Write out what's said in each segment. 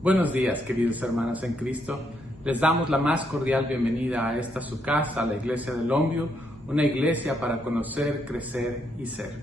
Buenos días, queridos hermanos en Cristo. Les damos la más cordial bienvenida a esta su casa, a la Iglesia de Longview, una iglesia para conocer, crecer y ser.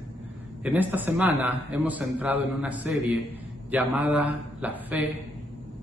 En esta semana hemos entrado en una serie llamada La fe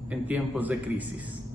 en tiempos de crisis.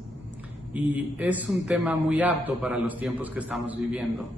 Y es un tema muy apto para los tiempos que estamos viviendo.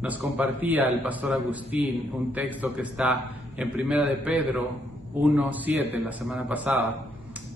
Nos compartía el pastor Agustín un texto que está en 1 de Pedro 1:7 la semana pasada,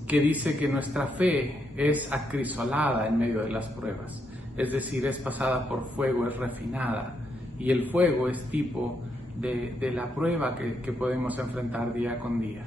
que dice que nuestra fe es acrisolada en medio de las pruebas, es decir, es pasada por fuego, es refinada, y el fuego es tipo de la prueba que podemos enfrentar día con día.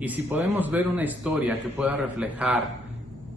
Y si podemos ver una historia que pueda reflejar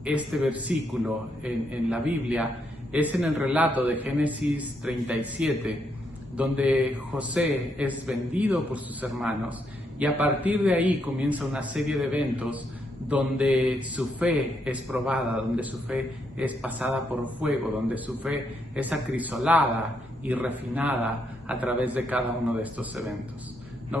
este versículo en la Biblia, es en el relato de Génesis 37, donde José es vendido por sus hermanos, y a partir de ahí comienza una serie de eventos donde su fe es probada, donde su fe es pasada por fuego, donde su fe es acrisolada y refinada a través de cada uno de estos eventos. No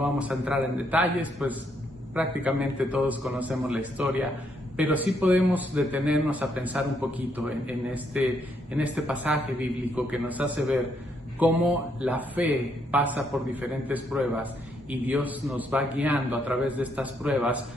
vamos a entrar en detalles, pues prácticamente todos conocemos la historia, pero sí podemos detenernos a pensar un poquito en este pasaje bíblico que nos hace ver cómo la fe pasa por diferentes pruebas y Dios nos va guiando a través de estas pruebas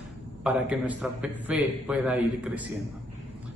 para que nuestra fe pueda ir creciendo.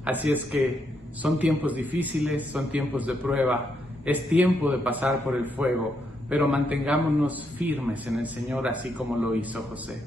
Así es que son tiempos difíciles, son tiempos de prueba, es tiempo de pasar por el fuego, pero mantengámonos firmes en el Señor así como lo hizo José.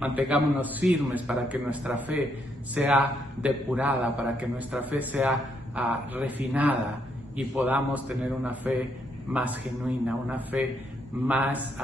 Mantengámonos firmes para que nuestra fe sea depurada, para que nuestra fe sea refinada y podamos tener una fe más genuina, una fe más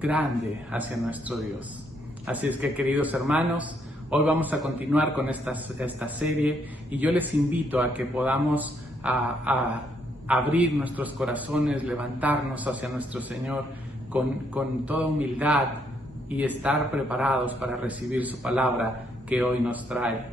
grande hacia nuestro Dios. Así es que, queridos hermanos, hoy vamos a continuar con esta serie y yo les invito a que podamos a abrir nuestros corazones, levantarnos hacia nuestro Señor con toda humildad y estar preparados para recibir su palabra que hoy nos trae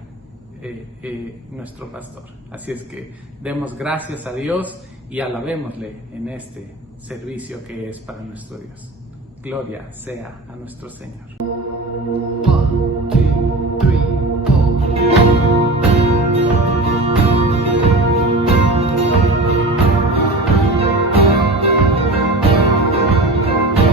nuestro pastor. Así es que demos gracias a Dios y alabémosle en este servicio que es para nuestro Dios. Gloria sea a nuestro Señor. 1, 2, 3, 4.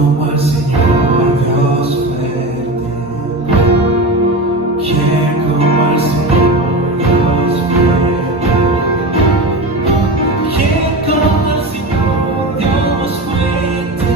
como al Señor Dios fuerte. ¿Quién como al Señor Dios fuerte? ¿Quién como al Señor Dios fuerte?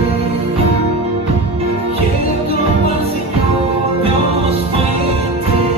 ¿Quién como al Señor Dios fuerte?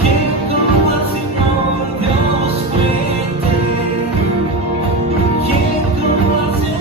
¿Quién como al Señor Dios fuerte? ¿Quién como al Señor?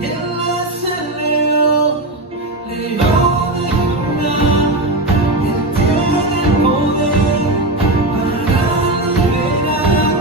Él es el león, león de Judá. Él tiene el poder para liberar.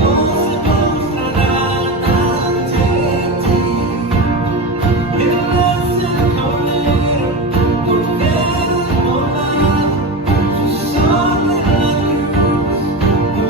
Todos se postrarán ante ti. Él es el Cordero inmolado. Su sangre en la cruz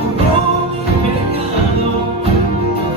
borró mi pecado.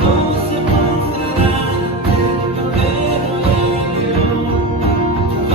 Todos se postrarán ante el Cordero y el León.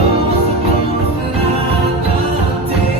Todos se postrarán ante ti.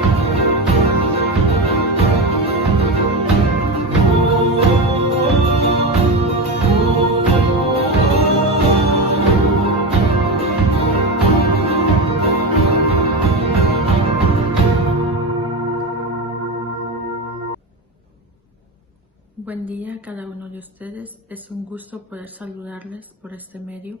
Buen día a cada uno de ustedes. Es un gusto poder saludarles por este medio,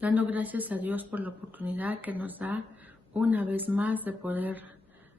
dando gracias a Dios por la oportunidad que nos da una vez más de poder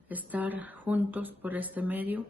estar juntos por este medio,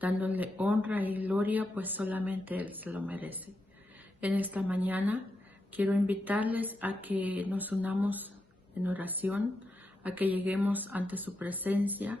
dándole honra y gloria, pues solamente Él se lo merece. En esta mañana quiero invitarles a que nos unamos en oración, a que lleguemos ante su presencia.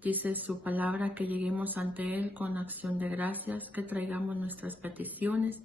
Dice su palabra que lleguemos ante Él con acción de gracias, que traigamos nuestras peticiones,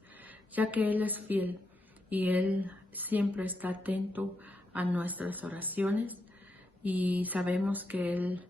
ya que Él es fiel y Él siempre está atento a nuestras oraciones, y sabemos que Él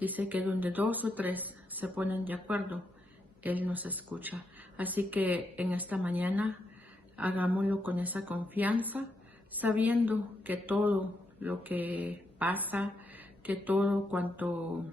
dice que donde 2 o 3 se ponen de acuerdo, Él nos escucha. Así que en esta mañana hagámoslo con esa confianza, sabiendo que todo lo que pasa, que todo cuanto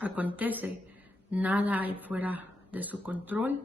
acontece, nada hay fuera de su control,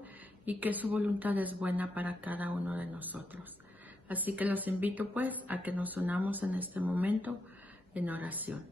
y que su voluntad es buena para cada uno de nosotros. Así que los invito pues a que nos unamos en este momento en oración.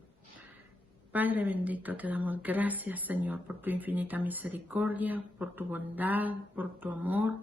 Padre bendito, te damos gracias, Señor, por tu infinita misericordia, por tu bondad, por tu amor.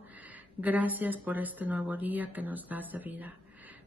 Gracias por este nuevo día que nos das de vida.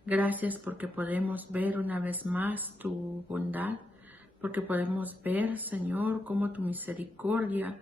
Gracias porque podemos ver una vez más tu bondad, porque podemos ver, Señor, cómo tu misericordia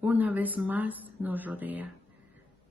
una vez más nos rodea.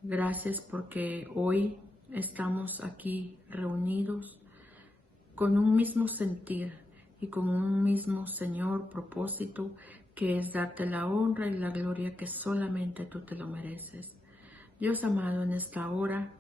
Gracias porque hoy estamos aquí reunidos con un mismo sentir y con un mismo, Señor, propósito, que es darte la honra y la gloria que solamente tú te lo mereces. Dios amado, en esta hora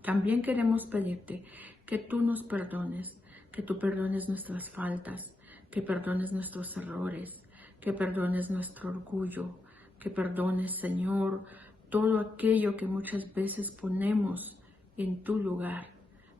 también queremos pedirte que tú nos perdones, que tú perdones nuestras faltas, que perdones nuestros errores, que perdones nuestro orgullo, que perdones, Señor, todo aquello que muchas veces ponemos en tu lugar.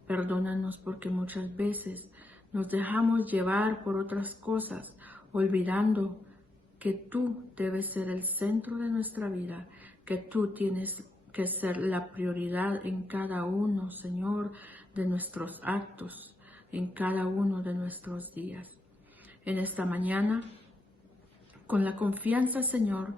Perdónanos porque muchas veces nos dejamos llevar por otras cosas, olvidando que tú debes ser el centro de nuestra vida, que tú tienes que ser la prioridad en cada uno, Señor, de nuestros actos, en cada uno de nuestros días. En esta mañana, con la confianza, Señor,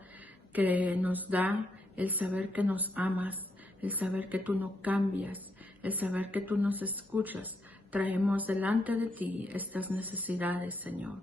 que nos da el saber que nos amas, el saber que tú no cambias, el saber que tú nos escuchas, traemos delante de ti estas necesidades, Señor.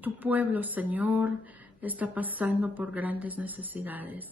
Tu pueblo, Señor, está pasando por grandes necesidades.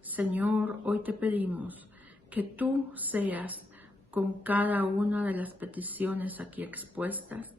Señor, hoy te pedimos que tú seas con cada una de las peticiones aquí expuestas.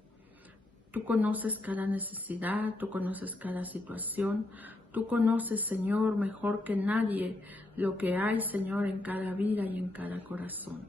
Tú conoces cada necesidad, tú conoces cada situación, tú conoces, Señor, mejor que nadie lo que hay, Señor, en cada vida y en cada corazón.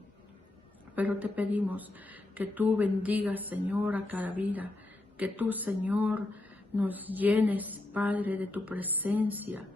Pero te pedimos que tú bendigas, Señor, a cada vida, que tú, Señor, nos llenes, Padre, de tu presencia.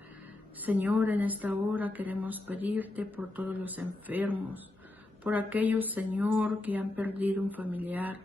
Señor, en esta hora queremos pedirte por todos los enfermos, por aquellos, Señor, que han perdido un familiar,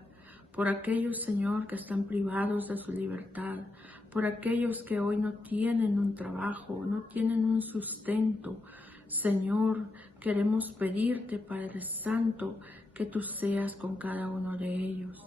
por aquellos, Señor, que están privados de su libertad, por aquellos que hoy no tienen un trabajo, no tienen un sustento. Señor, queremos pedirte, Padre Santo, que tú seas con cada uno de ellos.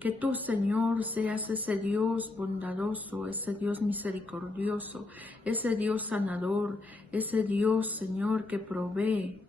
Que tú, Señor, seas ese Dios bondadoso, ese Dios misericordioso, ese Dios sanador, ese Dios, Señor, que provee,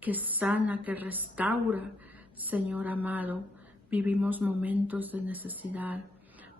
que sana, que restaura. Señor amado, vivimos momentos de necesidad,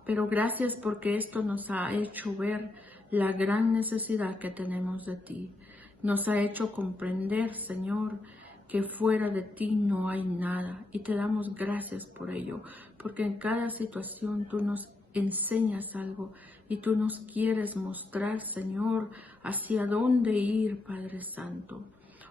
pero gracias porque esto nos ha hecho ver la gran necesidad que tenemos de ti. Nos ha hecho comprender, Señor, que fuera de ti no hay nada, y te damos gracias por ello, porque en cada situación tú nos enseñas algo y tú nos quieres mostrar, Señor, hacia dónde ir, Padre Santo.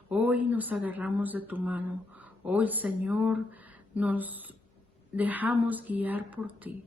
Hoy nos agarramos de tu mano, hoy, Señor, nos dejamos guiar por ti.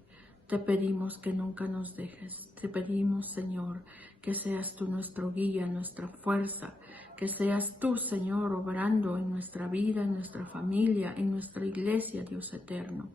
Te pedimos que nunca nos dejes. Te pedimos, Señor, que seas tú nuestro guía, nuestra fuerza, que seas tú, Señor, obrando en nuestra vida, en nuestra familia, en nuestra iglesia, Dios eterno.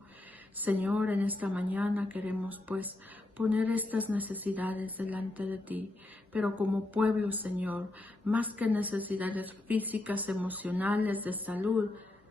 Señor, en esta mañana queremos pues poner estas necesidades delante de ti, pero como pueblo, Señor, más que necesidades físicas, emocionales, de salud,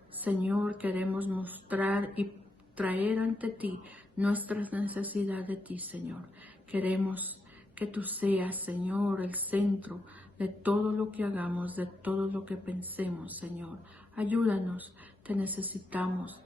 Señor, queremos mostrar y traer ante ti nuestras necesidades de ti, Señor. Queremos que tú seas, Señor, el centro de todo lo que hagamos, de todo lo que pensemos, Señor. Ayúdanos, te necesitamos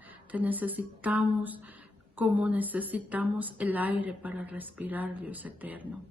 como necesitamos el aire para respirar, Dios eterno.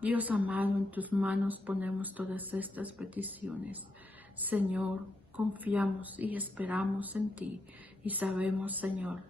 Dios amado, en tus manos ponemos todas estas peticiones. Señor, confiamos y esperamos en ti y sabemos, Señor,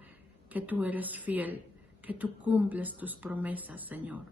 que tú eres fiel, que tú cumples tus promesas, Señor.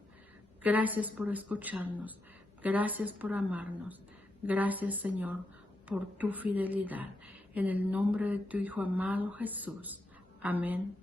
Gracias por escucharnos, gracias por amarnos, gracias, Señor, por tu fidelidad. En el nombre de tu Hijo amado Jesús. Amén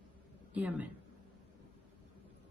y amén.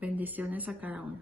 Bendiciones a cada uno.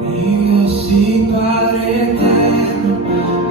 Dios y Padre eterno,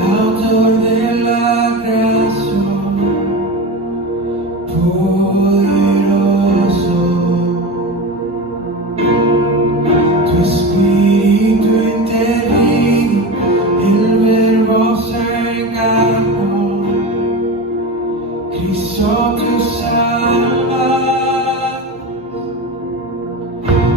autor de la creación, poderoso, tu Espíritu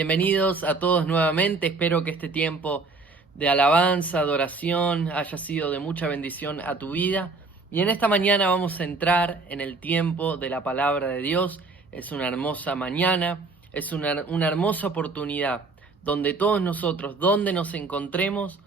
Bienvenidos a todos nuevamente. Espero que este tiempo de alabanza, adoración haya sido de mucha bendición a tu vida. Y en esta mañana vamos a entrar en el tiempo de la palabra de Dios. Es una hermosa mañana, es una hermosa oportunidad donde todos nosotros, donde nos encontremos,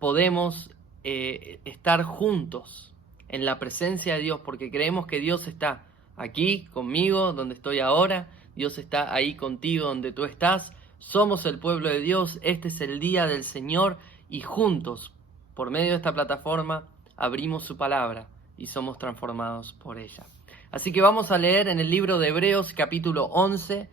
podemos estar juntos en la presencia de Dios, porque creemos que Dios está aquí conmigo, donde estoy ahora. Dios está ahí contigo, donde tú estás. Somos el pueblo de Dios. Este es el día del Señor y juntos, por medio de esta plataforma, abrimos su palabra y somos transformados por ella. Así que vamos a leer en el libro de Hebreos capítulo 11.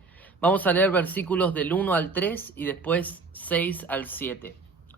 Vamos a leer versículos del 1 al 3 y después 6 al 7.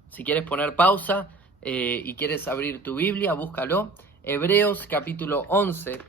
Si quieres poner pausa y quieres abrir tu Biblia, búscalo. Hebreos capítulo 11,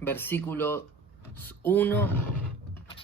versículos 1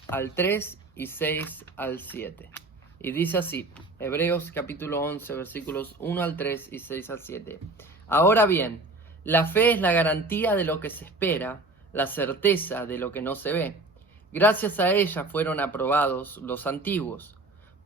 al 3 y 6 al 7. Y dice así, Hebreos capítulo 11, versículos 1 al 3 y 6 al 7. Ahora bien, la fe es la garantía de lo que se espera, la certeza de lo que no se ve. Gracias a ella fueron aprobados los antiguos.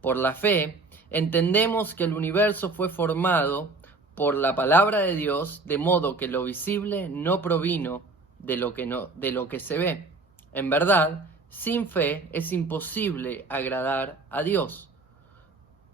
Por la fe, entendemos que el universo fue formado por la palabra de Dios, de modo que lo visible no provino de lo que se ve. En verdad, sin fe es imposible agradar a Dios,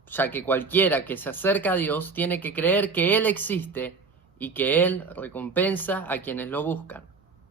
ya que cualquiera que se acerca a Dios tiene que creer que Él existe y que Él recompensa a quienes lo buscan.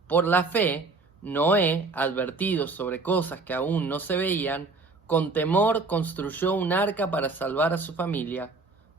Por la fe, Noé, advertido sobre cosas que aún no se veían, con temor construyó un arca para salvar a su familia.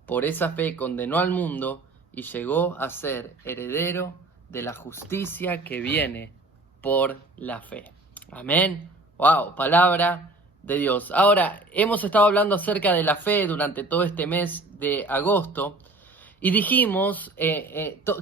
Por esa fe condenó al mundo y llegó a ser heredero de la justicia que viene por la fe. Amén. Wow, palabra de Dios. Ahora, hemos estado hablando acerca de la fe durante todo este mes de agosto y dijimos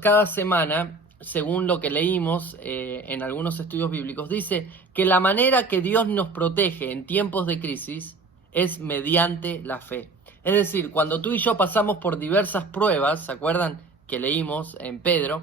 cada semana, según lo que leímos en algunos estudios bíblicos, dice que la manera que Dios nos protege en tiempos de crisis es mediante la fe. Es decir, cuando tú y yo pasamos por diversas pruebas, ¿se acuerdan que leímos en Pedro?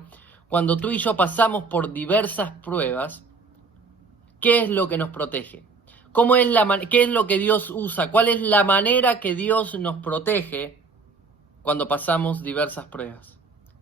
Cuando tú y yo pasamos por diversas pruebas, ¿qué es lo que nos protege? ¿Qué es lo que Dios usa? ¿Cuál es la manera que Dios nos protege cuando pasamos diversas pruebas?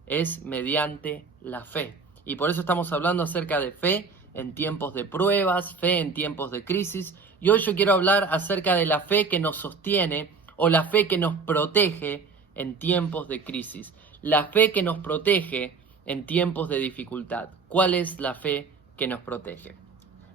Es mediante la fe. Y por eso estamos hablando acerca de fe en tiempos de pruebas, fe en tiempos de crisis. Y hoy yo quiero hablar acerca de la fe que nos sostiene o la fe que nos protege en tiempos de crisis. La fe que nos protege en tiempos de dificultad. ¿Cuál es la fe que nos protege?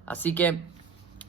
Así que,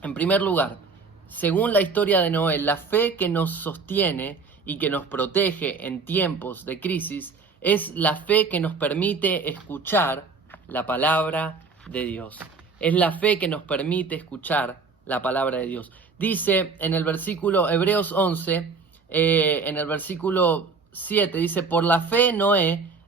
en primer lugar, según la historia de Noé, la fe que nos sostiene y que nos protege en tiempos de crisis es la fe que nos permite escuchar la palabra de Dios. Es la fe que nos permite escuchar la palabra de Dios. Dice en el versículo Hebreos 11, en el versículo 7, dice, por la fe Noé,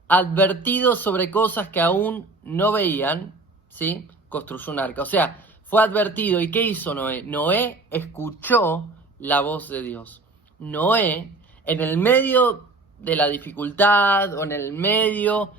advertido sobre cosas que aún no veían, ¿sí?, construyó un arca. O sea, fue advertido. ¿Y qué hizo Noé? Noé escuchó la voz de Dios. Noé, en el medio de la dificultad, o en el medio,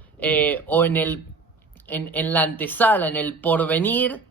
o en la antesala, en el porvenir,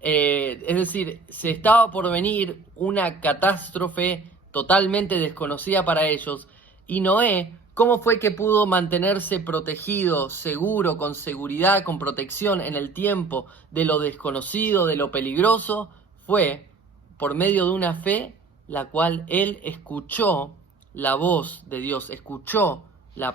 es decir, se estaba por venir una catástrofe totalmente desconocida para ellos. Y Noé, ¿cómo fue que pudo mantenerse protegido, seguro, con seguridad, con protección en el tiempo de lo desconocido, de lo peligroso? Fue por medio de una fe la cual él escuchó la voz de Dios, escuchó la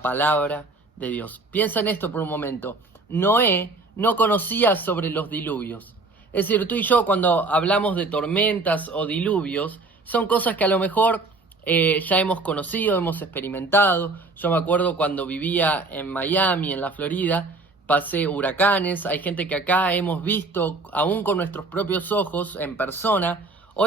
palabra de Dios. Piensa en esto por un momento. Noé no conocía sobre los diluvios. Es decir, tú y yo cuando hablamos de tormentas o diluvios, son cosas que a lo mejor ya hemos conocido, hemos experimentado. Yo me acuerdo cuando vivía en Miami, en la Florida, pasé huracanes. Hay gente que acá hemos visto, aún con nuestros propios ojos, en persona, o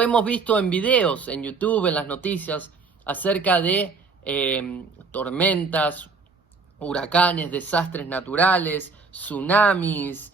hemos visto en videos, en YouTube, en las noticias, acerca de tormentas, huracanes, desastres naturales, tsunamis,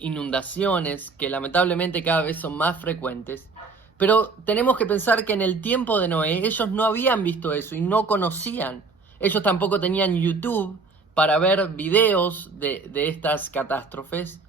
inundaciones, que lamentablemente cada vez son más frecuentes. Pero tenemos que pensar que en el tiempo de Noé ellos no habían visto eso y no conocían. Ellos tampoco tenían YouTube para ver videos de estas catástrofes.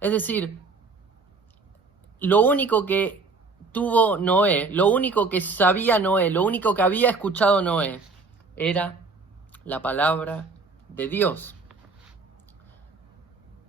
Es decir, lo único que tuvo Noé, lo único que sabía Noé, lo único que había escuchado Noé, era la palabra de Dios.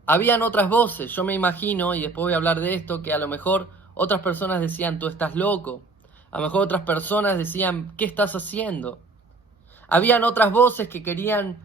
Habían otras voces, yo me imagino, y después voy a hablar de esto, que a lo mejor otras personas decían, tú estás loco. A lo mejor otras personas decían, ¿qué estás haciendo? Habían otras voces que querían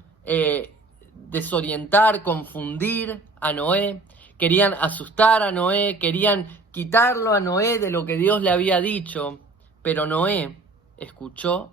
desorientar, confundir a Noé, querían asustar a Noé, querían quitarlo a Noé de lo que Dios le había dicho, pero Noé escuchó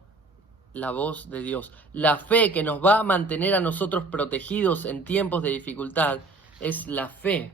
la voz de Dios. La fe que nos va a mantener a nosotros protegidos en tiempos de dificultad es la fe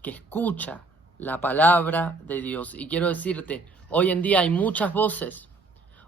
que escucha la palabra de Dios. Y quiero decirte, hoy en día hay muchas voces.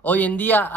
Hoy en día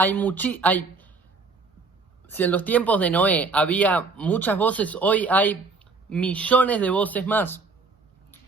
si en los tiempos de Noé había muchas voces, hoy hay millones de voces más.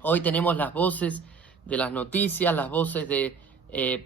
Hoy tenemos las voces de las noticias, las voces de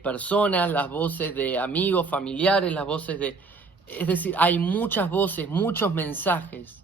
personas, las voces de amigos, familiares, las voces de... Es decir, hay muchas voces, muchos mensajes.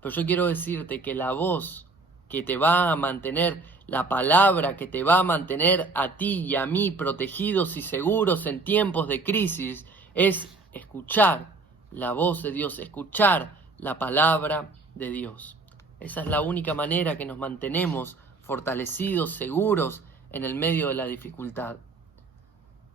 Pero yo quiero decirte que la voz que te va a mantener, la palabra que te va a mantener a ti y a mí protegidos y seguros en tiempos de crisis, es escuchar la voz de Dios, escuchar la palabra de Dios. Esa es la única manera que nos mantenemos fortalecidos, seguros en el medio de la dificultad.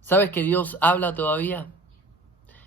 ¿Sabes que Dios habla todavía?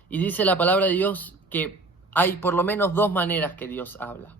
Y dice la palabra de Dios que hay por lo menos dos maneras que Dios habla.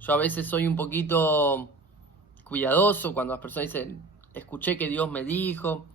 Yo a veces soy un poquito cuidadoso cuando las personas dicen, escuché que Dios me dijo.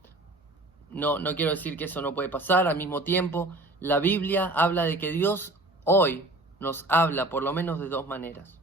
No quiero decir que eso no puede pasar. Al mismo tiempo, la Biblia habla de que Dios hoy nos habla por lo menos de dos maneras.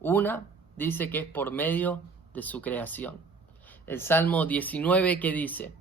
Una dice que es por medio de su creación. El Salmo 19, ¿qué dice?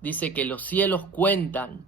Dice que los cielos cuentan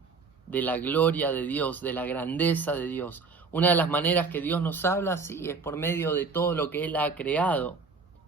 de la gloria de Dios, de la grandeza de Dios. Una de las maneras que Dios nos habla, sí, es por medio de todo lo que Él ha creado.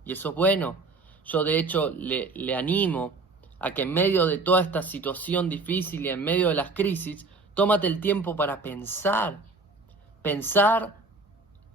Y eso es bueno. Yo de hecho le animo a que en medio de toda esta situación difícil y en medio de las crisis, tómate el tiempo para pensar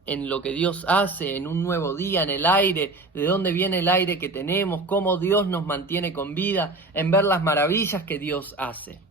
en lo que Dios hace, en un nuevo día, en el aire, de dónde viene el aire que tenemos, cómo Dios nos mantiene con vida, en ver las maravillas que Dios hace.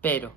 Pero,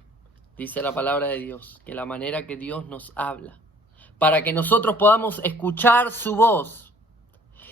dice la palabra de Dios, que la manera que Dios nos habla, para que nosotros podamos escuchar su voz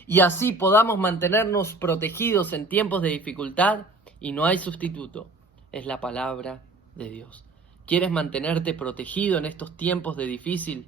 y así podamos mantenernos protegidos en tiempos de dificultad, y no hay sustituto, es la palabra de Dios. ¿Quieres mantenerte protegido en estos tiempos de dificultad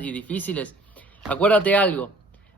y difíciles? Acuérdate algo,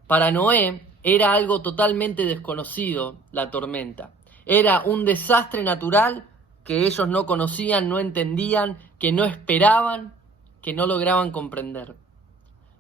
para Noé era algo totalmente desconocido la tormenta. Era un desastre natural que ellos no conocían, no entendían, que no esperaban, que no lograban comprender.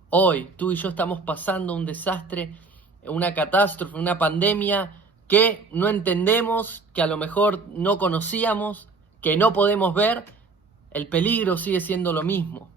Hoy tú y yo estamos pasando un desastre, una catástrofe, una pandemia que no entendemos, que a lo mejor no conocíamos, que no podemos ver. El peligro sigue siendo lo mismo.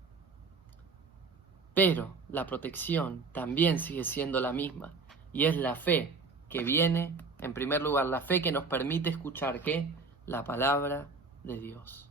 Pero la protección también sigue siendo la misma. Y es la fe que viene, en primer lugar, la fe que nos permite escuchar, ¿qué? La palabra de Dios.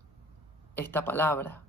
Esta palabra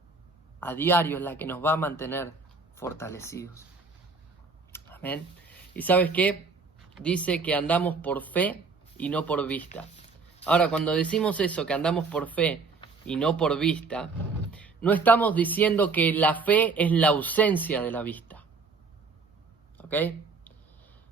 a diario es la que nos va a mantener fortalecidos. Amén. ¿Y sabes qué? Dice que andamos por fe y no por vista. Ahora, cuando decimos eso, que andamos por fe y no por vista, no estamos diciendo que la fe es la ausencia de la vista. ¿Ok?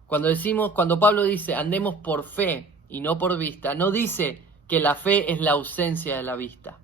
Cuando Pablo dice andemos por fe y no por vista, no dice que la fe es la ausencia de la vista,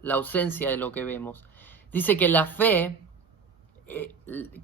la ausencia de lo que vemos. Dice que la fe,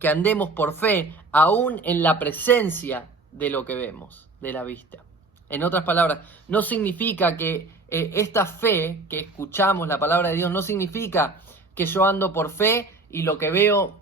que andemos por fe, aún en la presencia de lo que vemos, de la vista. En otras palabras, no significa que esta fe que escuchamos, la palabra de Dios, no significa que yo ando por fe y lo que veo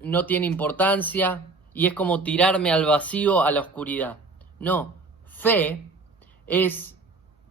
no tiene importancia y es como tirarme al vacío, a la oscuridad. No, fe es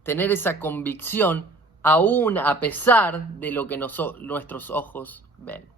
tener esa convicción aún a pesar de lo que nuestros ojos ven.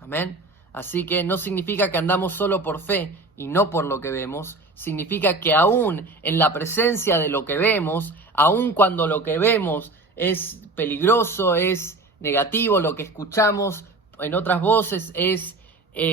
Amén. Así que no significa que andamos solo por fe y no por lo que vemos. Significa que aún en la presencia de lo que vemos, aún cuando lo que vemos es peligroso, es negativo, lo que escuchamos en otras voces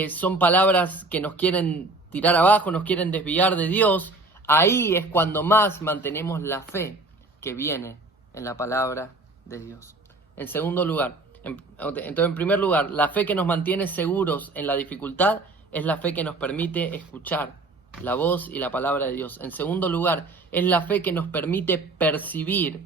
son palabras que nos quieren tirar abajo, nos quieren desviar de Dios, Ahí es cuando más mantenemos la fe que viene en la palabra de Dios. En segundo lugar, entonces en primer lugar, la fe que nos mantiene seguros en la dificultad es la fe que nos permite escuchar la voz y la palabra de Dios. En segundo lugar, es la fe que nos permite percibir.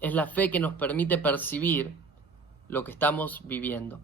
Es la fe que nos permite percibir lo que estamos viviendo.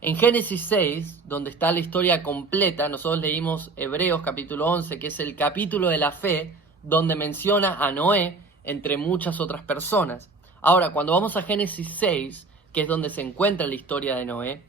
En Génesis 6, donde está la historia completa, nosotros leímos Hebreos capítulo 11, que es el capítulo de la fe, donde menciona a Noé, entre muchas otras personas. Ahora, cuando vamos a Génesis 6, que es donde se encuentra la historia de Noé,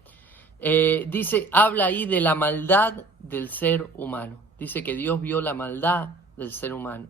habla ahí de la maldad del ser humano. Dice que Dios vio la maldad del ser humano,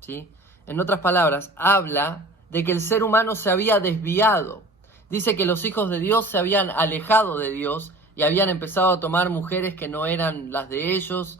¿sí? En otras palabras, habla de que el ser humano se había desviado. Dice que los hijos de Dios se habían alejado de Dios y habían empezado a tomar mujeres que no eran las de ellos.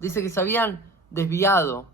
Dice que se habían desviado.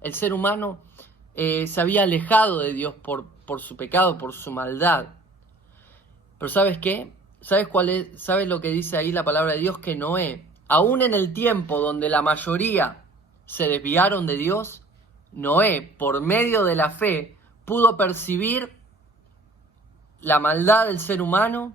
El ser humano se había alejado de Dios por su pecado, por su maldad. Pero ¿sabes qué? ¿Sabes lo que dice ahí la palabra de Dios? Que Noé, aún en el tiempo donde la mayoría se desviaron de Dios, Noé, por medio de la fe, pudo percibir la maldad del ser humano,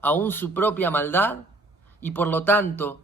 aún su propia maldad, y por lo tanto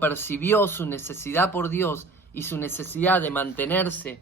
percibió su necesidad por Dios y su necesidad de mantenerse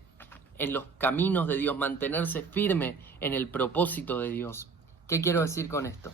en los caminos de Dios, mantenerse firme en el propósito de Dios. ¿Qué quiero decir con esto?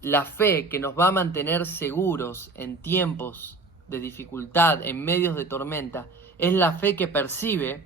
La fe que nos va a mantener seguros en tiempos de dificultad, en medios de tormenta, es la fe que percibe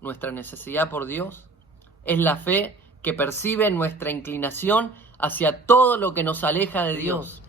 nuestra necesidad por Dios, es la fe que percibe nuestra inclinación hacia todo lo que nos aleja de Dios.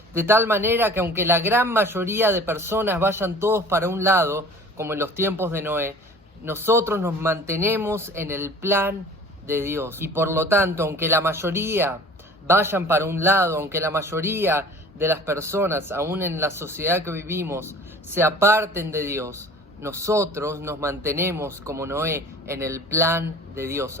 De tal manera que aunque la gran mayoría de personas vayan todos para un lado, como en los tiempos de Noé, nosotros nos mantenemos en el plan de Dios. Y por lo tanto, aunque la mayoría vayan para un lado, aunque la mayoría de las personas, aún en la sociedad que vivimos, se aparten de Dios, nosotros nos mantenemos como Noé en el plan de Dios,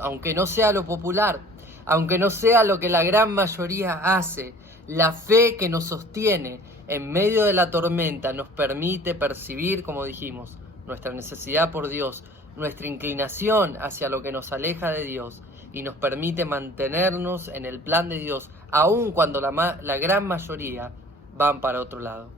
aunque no sea lo popular, aunque no sea lo que la gran mayoría hace. La fe que nos sostiene en medio de la tormenta nos permite percibir, como dijimos, nuestra necesidad por Dios, nuestra inclinación hacia lo que nos aleja de Dios, y nos permite mantenernos en el plan de Dios, aun cuando la gran mayoría van para otro lado.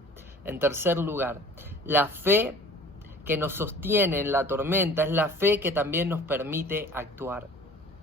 En tercer lugar, la fe que nos sostiene en la tormenta es la fe que también nos permite actuar,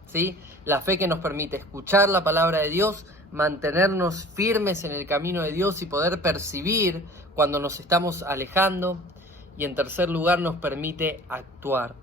¿sí? La fe que nos permite escuchar la palabra de Dios, mantenernos firmes en el camino de Dios y poder percibir cuando nos estamos alejando. Y en tercer lugar, nos permite actuar.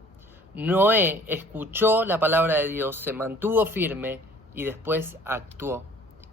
Noé escuchó la palabra de Dios, se mantuvo firme y después actuó,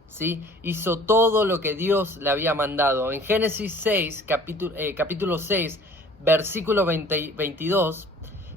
¿sí? Hizo todo lo que Dios le había mandado. En Génesis 6, capítulo 6, versículo 22,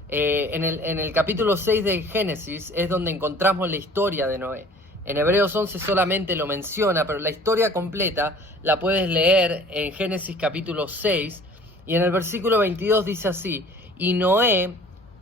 en el capítulo 6 de Génesis es donde encontramos la historia de Noé. En Hebreos 11 solamente lo menciona, pero la historia completa la puedes leer en Génesis capítulo 6, y en el versículo 22 dice así: y Noé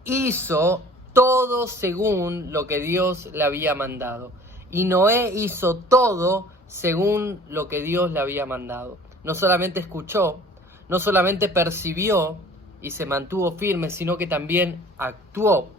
hizo todo según lo que Dios le había mandado. Y Noé hizo todo según lo que Dios le había mandado. No solamente escuchó, no solamente percibió y se mantuvo firme, sino que también actuó.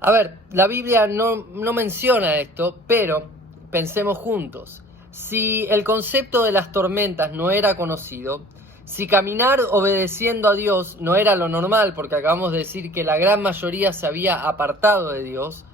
A ver, la Biblia no menciona esto, pero pensemos juntos. Si el concepto de las tormentas no era conocido, si caminar obedeciendo a Dios no era lo normal, porque acabamos de decir que la gran mayoría se había apartado de Dios,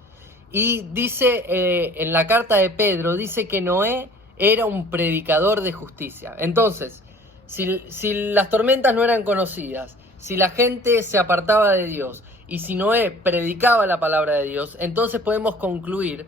y dice en la carta de Pedro, dice que Noé era un predicador de justicia. Entonces, si las tormentas no eran conocidas, si la gente se apartaba de Dios, y si Noé predicaba la palabra de Dios, entonces podemos concluir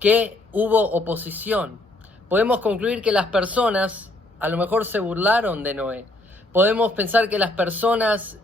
que hubo oposición. Podemos concluir que las personas a lo mejor se burlaron de Noé. Podemos pensar que las personas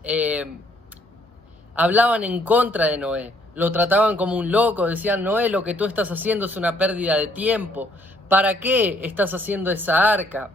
hablaban en contra de Noé, lo trataban como un loco, decían: Noé, lo que tú estás haciendo es una pérdida de tiempo, ¿para qué estás haciendo esa arca?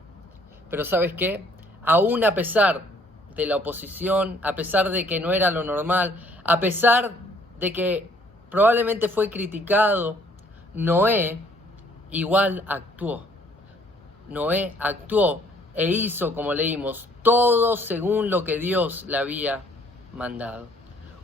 Pero ¿sabes qué? Aún a pesar de la oposición, a pesar de que no era lo normal, a pesar de que probablemente fue criticado, Noé igual actuó. Noé actuó e hizo, como leímos, todo según lo que Dios le había mandado.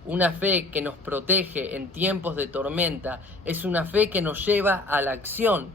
Una fe que nos protege en tiempos de tormenta es una fe que nos lleva a la acción,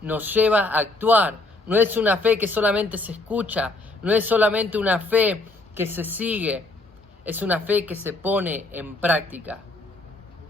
nos lleva a actuar. No es una fe que solamente se escucha, no es solamente una fe que se sigue, es una fe que se pone en práctica.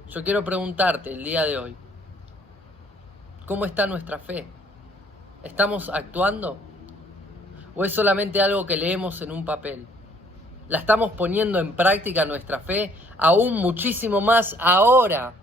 Yo quiero preguntarte el día de hoy, ¿cómo está nuestra fe? ¿Estamos actuando? ¿O es solamente algo que leemos en un papel? ¿La estamos poniendo en práctica nuestra fe aún muchísimo más ahora,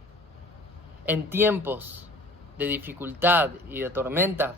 en tiempos de dificultad y de tormenta?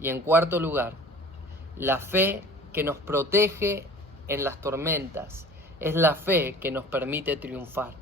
Y en cuarto lugar, la fe que nos protege en las tormentas es la fe que nos permite triunfar.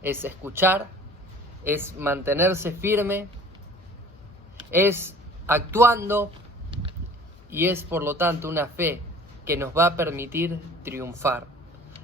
Es escuchar, es mantenerse firme, es actuando y es por lo tanto una fe que nos va a permitir triunfar.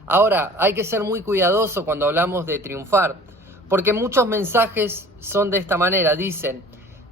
Ahora, hay que ser muy cuidadoso cuando hablamos de triunfar, porque muchos mensajes son de esta manera, dicen,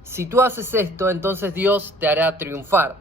si tú haces esto, entonces Dios te hará triunfar,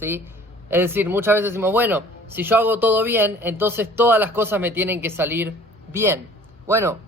¿sí? Es decir, muchas veces decimos, bueno, si yo hago todo bien, entonces todas las cosas me tienen que salir bien. Bueno,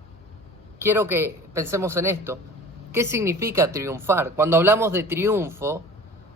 quiero que pensemos en esto. ¿Qué significa triunfar? Cuando hablamos de triunfo,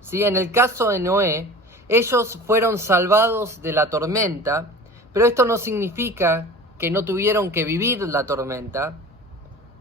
¿sí? En el caso de Noé, ellos fueron salvados de la tormenta, pero esto no significa que no tuvieron que vivir la tormenta,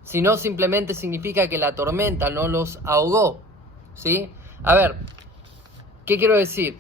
sino simplemente significa que la tormenta no los ahogó, ¿sí? A ver, ¿qué quiero decir?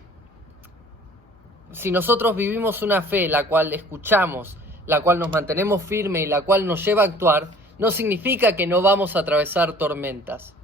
Si nosotros vivimos una fe, la cual escuchamos, la cual nos mantenemos firmes y la cual nos lleva a actuar, no significa que no vamos a atravesar tormentas.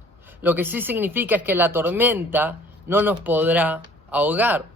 Lo que sí significa es que la tormenta no nos podrá ahogar.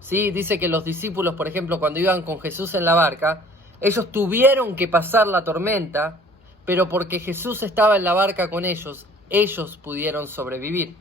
¿Sí? Dice que los discípulos, por ejemplo, cuando iban con Jesús en la barca, ellos tuvieron que pasar la tormenta, pero porque Jesús estaba en la barca con ellos, ellos pudieron sobrevivir.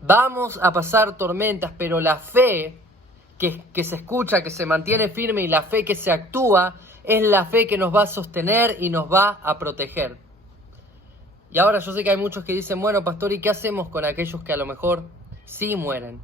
Vamos a pasar tormentas, pero la fe que se escucha, que se mantiene firme y la fe que se actúa, es la fe que nos va a sostener y nos va a proteger. Y ahora yo sé que hay muchos que dicen, bueno, pastor, ¿y qué hacemos con aquellos que a lo mejor sí mueren?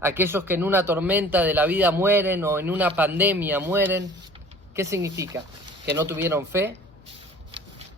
Aquellos que en una tormenta de la vida mueren o en una pandemia mueren. ¿Qué significa? ¿Que no tuvieron fe?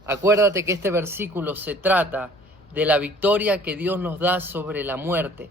Acuérdate que este versículo se trata de la victoria que Dios nos da sobre la muerte.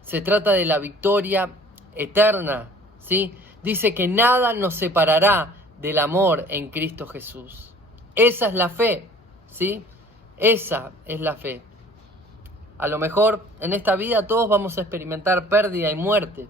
Se trata de la victoria eterna, ¿sí? Dice que nada nos separará del amor en Cristo Jesús. Esa es la fe, ¿sí? Esa es la fe. A lo mejor en esta vida todos vamos a experimentar pérdida y muerte,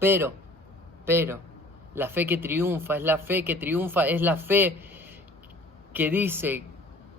pero la fe que triunfa, es la fe que triunfa, es la fe que dice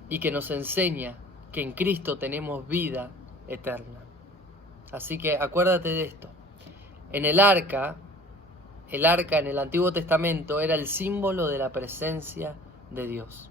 y que nos enseña que en Cristo tenemos vida eterna. Así que acuérdate de esto. En el arca en el Antiguo Testamento era el símbolo de la presencia de Dios.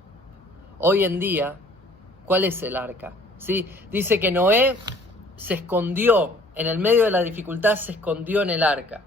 Hoy en día, ¿cuál es el arca? ¿Sí? Dice que Noé se escondió, en el medio de la dificultad se escondió en el arca.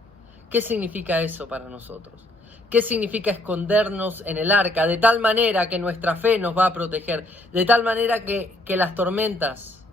¿Qué significa eso para nosotros? ¿Qué significa escondernos en el arca? De tal manera que nuestra fe nos va a proteger, de tal manera que las tormentas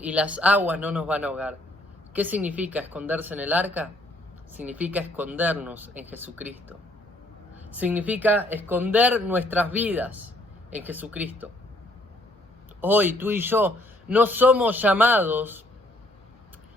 y las aguas no nos van a ahogar. ¿Qué significa esconderse en el arca? Significa escondernos en Jesucristo. Significa esconder nuestras vidas en Jesucristo. Hoy tú y yo no somos llamados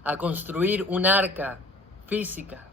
a construir un arca física.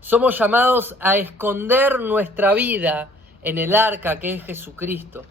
Somos llamados a esconder nuestra vida en el arca que es Jesucristo.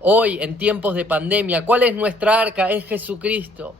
Hoy, en tiempos de pandemia, ¿cuál es nuestra arca? Es Jesucristo.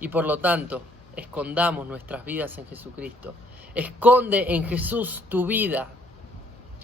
Y por lo tanto, escondamos nuestras vidas en Jesucristo. Esconde en Jesús tu vida.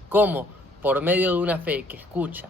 ¿Cómo? Por medio de una fe que escucha,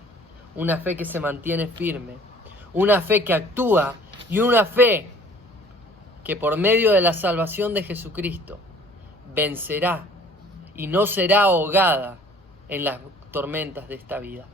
una fe que se mantiene firme, una fe que actúa y una fe que por medio de la salvación de Jesucristo vencerá y no será ahogada en las tormentas de esta vida.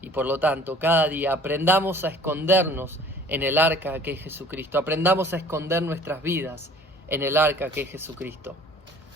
Y por lo tanto, cada día aprendamos a escondernos en el arca que es Jesucristo. Aprendamos a esconder nuestras vidas en el arca que es Jesucristo.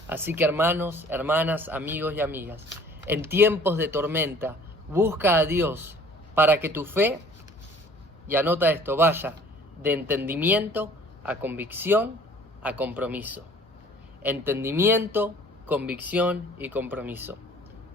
Así que hermanos, hermanas, amigos y amigas, en tiempos de tormenta, busca a Dios para que tu fe, y anota esto, vaya de entendimiento a convicción, a compromiso. Entendimiento, convicción y compromiso.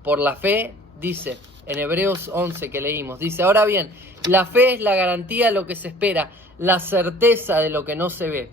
Por la fe, dice en Hebreos 11 que leímos, dice, ahora bien, la fe es la garantía de lo que se espera, la certeza de lo que no se ve.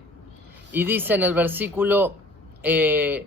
Y dice en el versículo 3,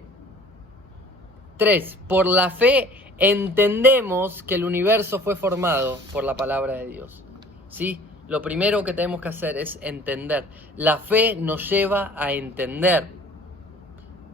por la fe entendemos que el universo fue formado por la palabra de Dios. ¿Sí? Lo primero que tenemos que hacer es entender. La fe nos lleva a entender.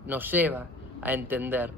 Nos lleva a entender.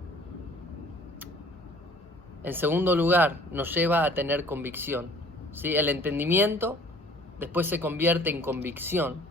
En segundo lugar, nos lleva a tener convicción. ¿Sí? El entendimiento después se convierte en convicción.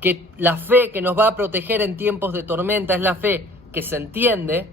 Que la fe que nos va a proteger en tiempos de tormenta es la fe que se entiende.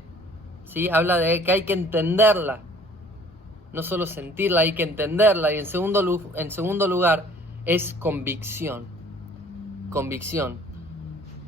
¿Sí? Habla de que hay que entenderla. No solo sentirla, hay que entenderla. Y en segundo lugar es convicción. Convicción.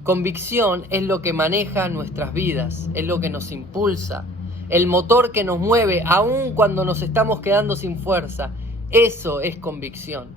Convicción es lo que maneja nuestras vidas, es lo que nos impulsa, el motor que nos mueve, aun cuando nos estamos quedando sin fuerza. Eso es convicción.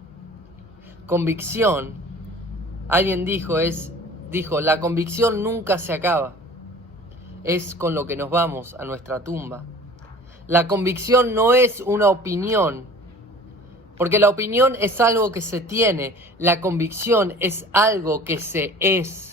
Convicción, alguien dijo, la convicción nunca se acaba. Es con lo que nos vamos a nuestra tumba. La convicción no es una opinión, porque la opinión es algo que se tiene, la convicción es algo que se es.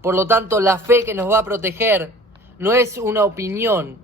Por lo tanto, la fe que nos va a proteger no es una opinión,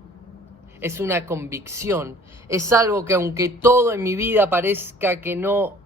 es una convicción. Es algo que aunque todo en mi vida parezca que no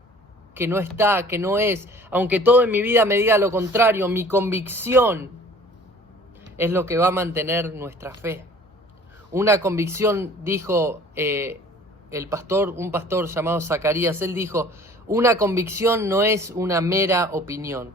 está, que no es, aunque todo en mi vida me diga lo contrario, mi convicción es lo que va a mantener nuestra fe. Una convicción, dijo un pastor llamado Zacarías, él dijo, una convicción no es una mera opinión.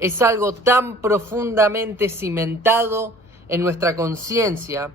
Es algo tan profundamente cimentado en nuestra conciencia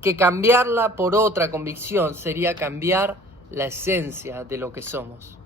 que cambiarla por otra convicción sería cambiar la esencia de lo que somos.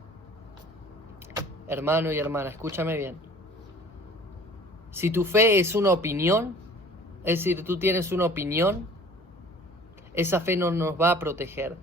Hermano y hermana, escúchame bien. Si tu fe es una opinión, es decir, tú tienes una opinión, esa fe no nos va a proteger.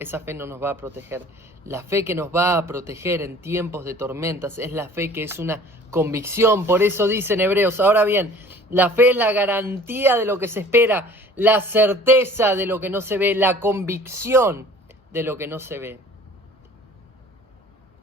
Esa fe no nos va a proteger. La fe que nos va a proteger en tiempos de tormentas es la fe que es una convicción. Por eso dice en Hebreos, ahora bien, la fe es la garantía de lo que se espera, la certeza de lo que no se ve, la convicción de lo que no se ve.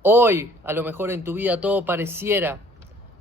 Hoy, a lo mejor en tu vida todo pareciera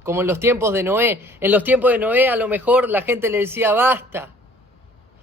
como en los tiempos de Noé. En los tiempos de Noé a lo mejor la gente le decía, basta,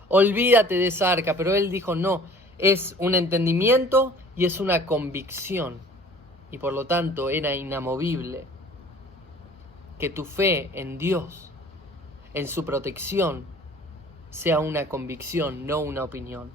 olvídate de esa arca. Pero él dijo, no, es un entendimiento y es una convicción. Y por lo tanto era inamovible. Que tu fe en Dios, en su protección, sea una convicción, no una opinión.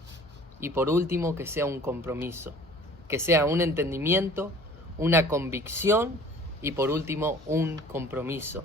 Y por último, que sea un compromiso. Que sea un entendimiento, una convicción y por último, un compromiso.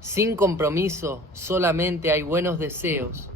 Sin compromiso solamente hay buenos deseos.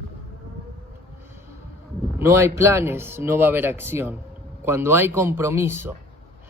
No hay planes, no va a haber acción. Cuando hay compromiso,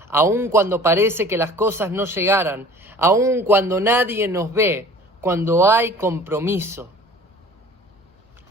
aun cuando parece que las cosas no llegaran, aun cuando nadie nos ve, cuando hay compromiso,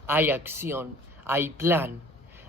hay acción, hay plan,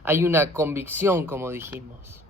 hay una convicción, como dijimos.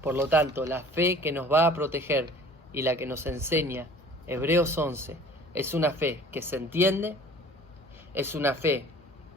Por lo tanto, la fe que nos va a proteger y la que nos enseña Hebreos 11 es una fe que se entiende, es una fe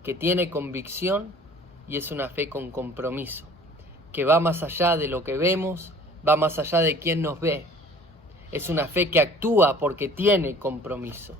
que tiene convicción y es una fe con compromiso, que va más allá de lo que vemos, va más allá de quién nos ve. Es una fe que actúa porque tiene compromiso.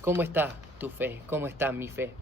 ¿Cómo está tu fe? ¿Cómo está mi fe?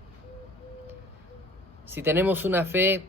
Si tenemos una fe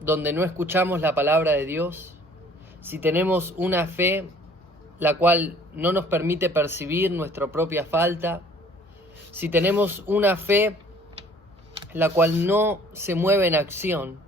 donde no escuchamos la palabra de Dios, si tenemos una fe la cual no nos permite percibir nuestra propia falta, si tenemos una fe la cual no se mueve en acción,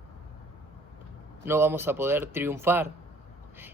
no vamos a poder triunfar.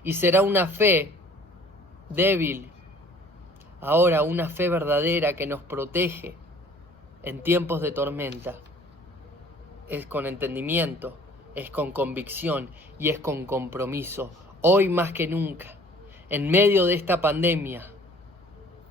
Y será una fe débil. Ahora, una fe verdadera que nos protege en tiempos de tormenta. Es con entendimiento, es con convicción y es con compromiso. Hoy más que nunca, en medio de esta pandemia,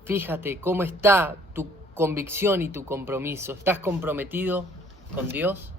fíjate cómo está tu convicción y tu compromiso. ¿Estás comprometido con Dios?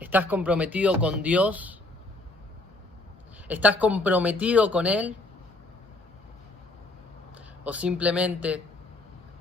¿Estás comprometido con Dios? ¿Estás comprometido con Él? ¿O simplemente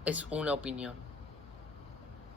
es una opinión?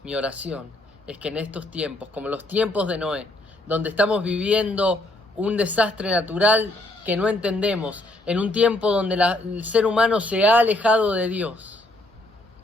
Mi oración es que en estos tiempos, como los tiempos de Noé, donde estamos viviendo un desastre natural que no entendemos, en un tiempo donde el ser humano se ha alejado de Dios,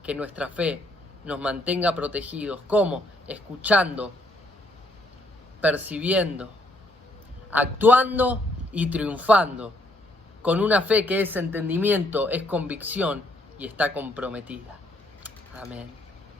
que nuestra fe nos mantenga protegidos. ¿Cómo? Escuchando, percibiendo, actuando y triunfando, con una fe que es entendimiento, es convicción y está comprometida. Amén.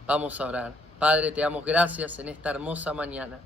Vamos a orar. Padre, te damos gracias en esta hermosa mañana.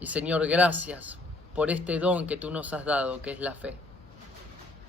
Y Señor, gracias por este don que tú nos has dado, que es la fe.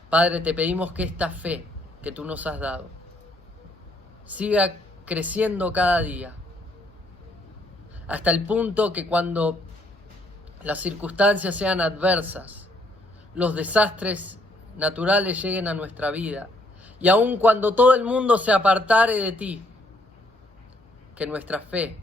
Padre, te pedimos que esta fe que tú nos has dado siga creciendo cada día, hasta el punto que cuando las circunstancias sean adversas, los desastres naturales lleguen a nuestra vida, y aun cuando todo el mundo se apartare de ti, que nuestra fe,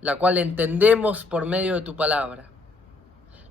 la cual entendemos por medio de tu palabra,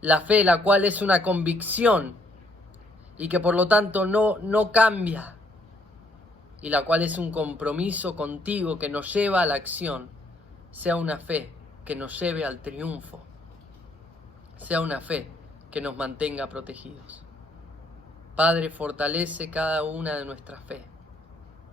la fe la cual es una convicción y que por lo tanto no cambia, y la cual es un compromiso contigo que nos lleva a la acción, sea una fe que nos lleve al triunfo, sea una fe que nos mantenga protegidos. Padre, fortalece cada una de nuestras fe,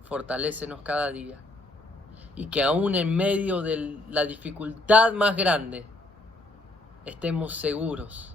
fortalécenos cada día, y que aún en medio de la dificultad más grande, estemos seguros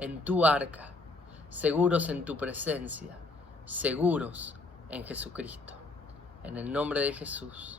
en tu arca, seguros en tu presencia, seguros en Jesucristo. En el nombre de Jesús.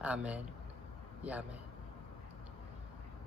Amén y amén.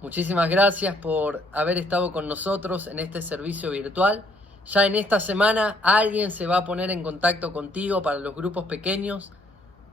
Muchísimas gracias por haber estado con nosotros en este servicio virtual. Ya en esta semana alguien se va a poner en contacto contigo para los grupos pequeños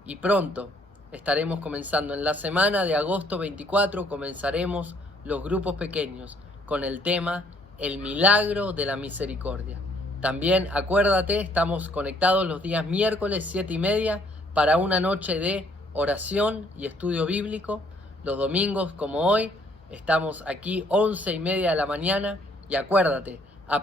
y pronto estaremos comenzando. En la semana de agosto 24 comenzaremos los grupos pequeños con el tema El milagro de la misericordia. También acuérdate, estamos conectados los días miércoles 7:30 para una noche de oración y estudio bíblico. Los domingos, como hoy, estamos aquí 11:30 de la mañana. Y acuérdate, a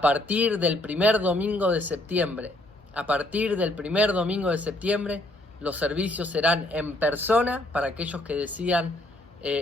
partir del primer domingo de septiembre, los servicios serán en persona. Para aquellos que decidan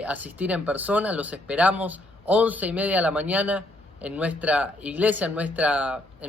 asistir en persona, los esperamos 11:30 de la mañana en nuestra iglesia, en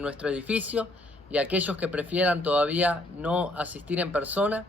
nuestro edificio, y aquellos que prefieran todavía no asistir en persona,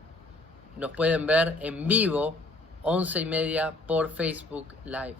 nos pueden ver en vivo 11:30 por Facebook Live.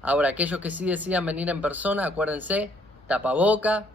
Ahora, aquellos que sí decidan venir en persona, acuérdense, tapaboca,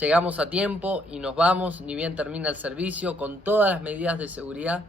llegamos a tiempo y nos vamos, ni bien termina el servicio, con todas las medidas de seguridad,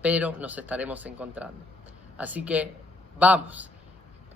pero nos estaremos encontrando. Así que vamos,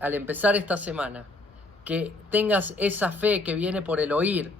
al empezar esta semana, que tengas esa fe que viene por el oír,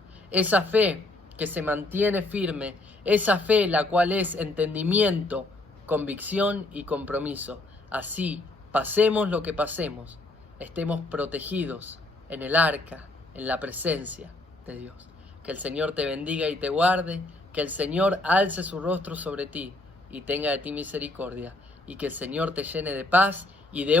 esa fe que se mantiene firme, esa fe la cual es entendimiento, convicción y compromiso. Así, pasemos lo que pasemos, estemos protegidos en el arca, en la presencia de Dios. Que el Señor te bendiga y te guarde, que el Señor alce su rostro sobre ti y tenga de ti misericordia, y que el Señor te llene de paz y de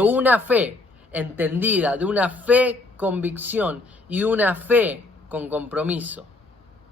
una fe entendida, de una fe convicción y una fe con compromiso,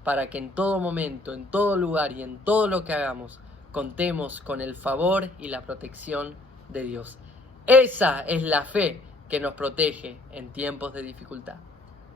para que en todo momento, en todo lugar y en todo lo que hagamos, contemos con el favor y la protección de Dios. Esa es la fe que nos protege en tiempos de dificultad.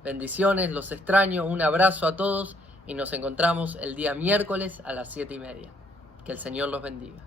Bendiciones, los extraño, un abrazo a todos y nos encontramos el día miércoles a las 7:30. Que el Señor los bendiga.